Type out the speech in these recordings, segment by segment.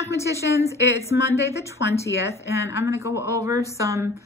Mathematicians, it's Monday the 20th, and I'm going to go over some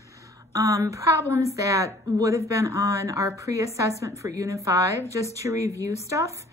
problems that would have been on our pre-assessment for Unit 5, just to review stuff.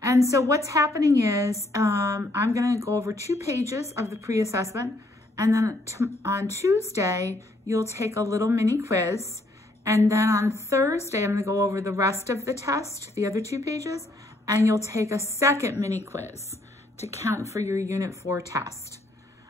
And so what's happening is I'm going to go over 2 pages of the pre-assessment, and then on Tuesday, you'll take a little mini quiz. And then on Thursday, I'm going to go over the rest of the test, the other 2 pages, and you'll take a second mini quiz to count for your Unit 4 test,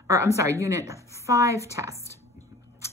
or I'm sorry, Unit 5 test.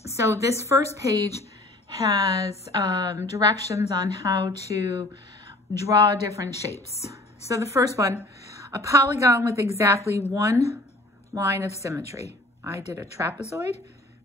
So this first page has directions on how to draw different shapes. So the first one, a polygon with exactly 1 line of symmetry. I did a trapezoid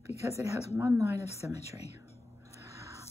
because it has 1 line of symmetry.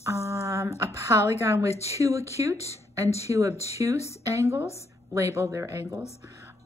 A polygon with 2 acute and 2 obtuse angles, label their angles.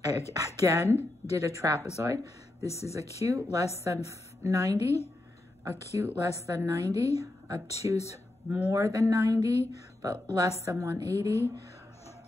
I again did a trapezoid. This is acute less than 90, acute less than 90, obtuse more than 90, but less than 180.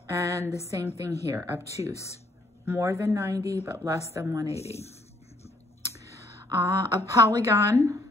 And the same thing here, obtuse more than 90, but less than 180. A polygon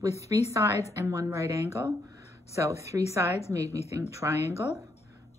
with 3 sides and 1 right angle. So 3 sides made me think triangle,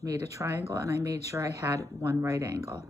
made a triangle, and I made sure I had 1 right angle.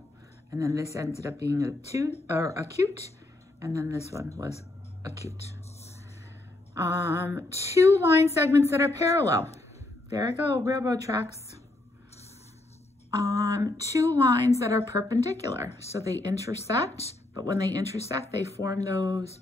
And then this ended up being acute, and then this one was acute. 2 line segments that are parallel. There I go, railroad tracks. 2 lines that are perpendicular. So they intersect, but when they intersect, they form those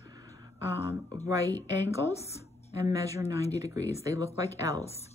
right angles and measure 90 degrees. They look like L's.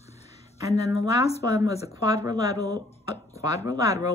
And then the last one was a quadrilateral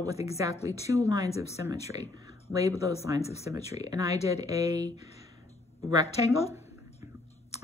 with exactly 2 lines of symmetry. Label those lines of symmetry. And I did a rectangle.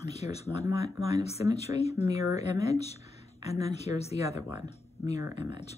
And here's 1 line of symmetry, mirror image. And then here's the other one, mirror image.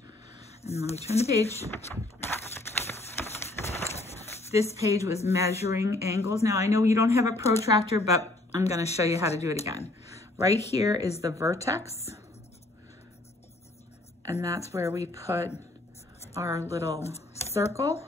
And let me turn the page. This page was measuring angles. Now I know you don't have a protractor, but I'm gonna show you how to do it again. Right here is the vertex. And that's where we put our little circle.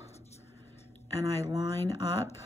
And I line up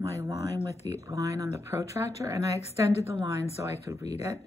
my line with the line on the protractor, and I extended the line so I could read it.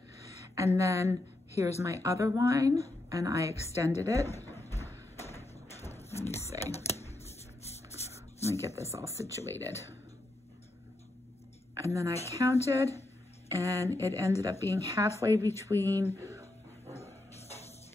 And then here's my other line, and I extended it. Let me see. Let me get this all situated. And then I counted, and it ended up being halfway between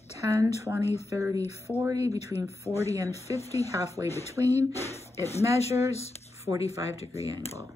10, 20, 30, 40, between 40 and 50, halfway between. It measures 45-degree angle.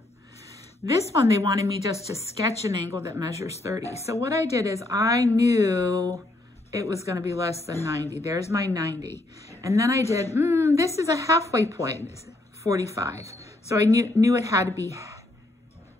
This one, they wanted me just to sketch an angle that measures 30. So what I did is I knew it was gonna be less than 90. There's my 90. And then I did, this is a halfway point, 45. So I knew it had to be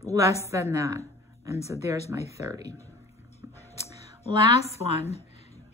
less than that. And so there's my 30. Last one.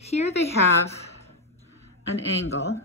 Here they have an angle,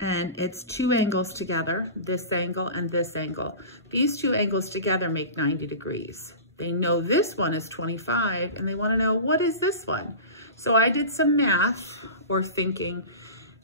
and it's 2 angles together, this angle and this angle. These 2 angles together make 90 degrees. They know this one is 25, and they want to know, what is this one? So I did some math, or thinking,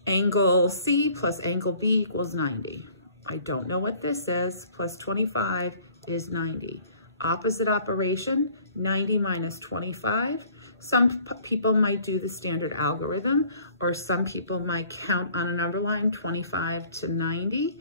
angle C plus angle B equals 90. I don't know what this is, plus 25 is 90. Opposite operation, 90 minus 25. Some people might do the standard algorithm, or some people might count on a number line, 25 to 90.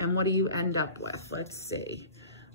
And what do you end up with? Let's see.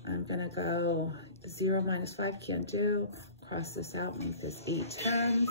I'm gonna go 0 minus 5, can't do. Cross this out, make this 8 tens.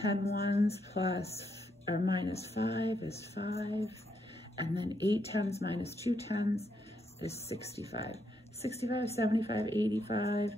10 ones plus or minus 5 is 5. And then 8 tens minus 2 tens is 65. 65, 75, 85.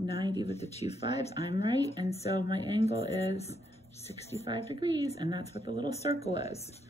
90 with the 2 5s, I'm right. And so my angle is 65 degrees, and that's what the little circle is.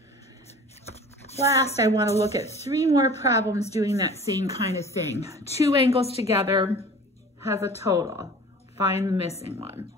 Last, I want to look at 3 more problems doing that same kind of thing. 2 angles together has a total. Find the missing one.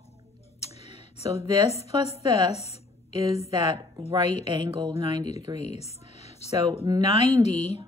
So this plus this is that right angle 90 degrees. So 90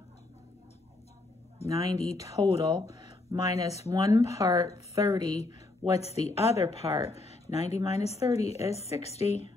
total minus 1 part 30. What's the other part? 90 minus 30 is 60.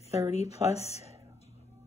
30 plus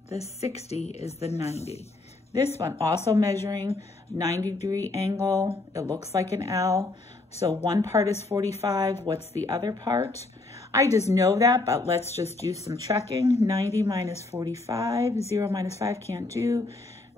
the 60 is the 90. This one also measuring 90-degree angle. It looks like an L. So one part is 45. What's the other part? I just know that, but let's just do some checking. 90 minus 45, 0 minus 5 can't do.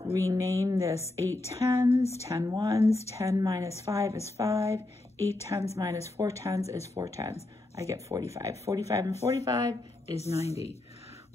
Rename this 8 tens, 10 ones, 10 minus 5 is 5, 8 tens minus 4 tens is 4 tens. I get 45. 45 and 45 is 90.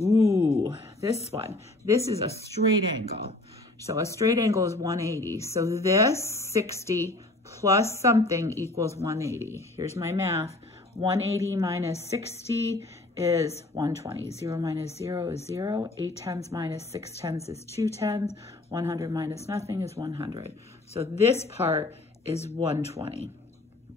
Ooh, this one. This is a straight angle. So a straight angle is 180. So this 60 plus something equals 180. Here's my math. 180 minus 60 is 120. 0 minus 0 is 0. 8 tens minus 6 tens is 2 tens. 100 minus nothing is 100. So this part is 120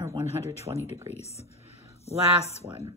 or 120 degrees. Last one.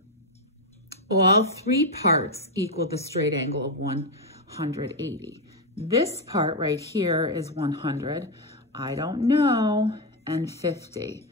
All three parts equal the straight angle of 180. This part right here is 100. I don't know, and 50.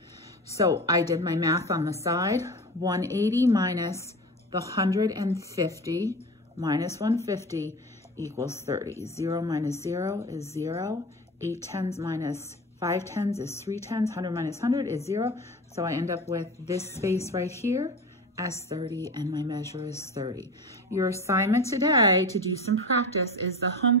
So I did my math on the side. 180 minus the 150 minus 150 equals 30. 0 minus 0 is 0. 8 tens minus 5 tens is 3 tens. 100 minus 100 is 0. So I end up with this space right here as 30, and my measure is 30. Your assignment today to do some practice is the Home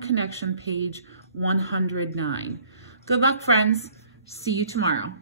Connection page 109. Good luck, friends. See you tomorrow.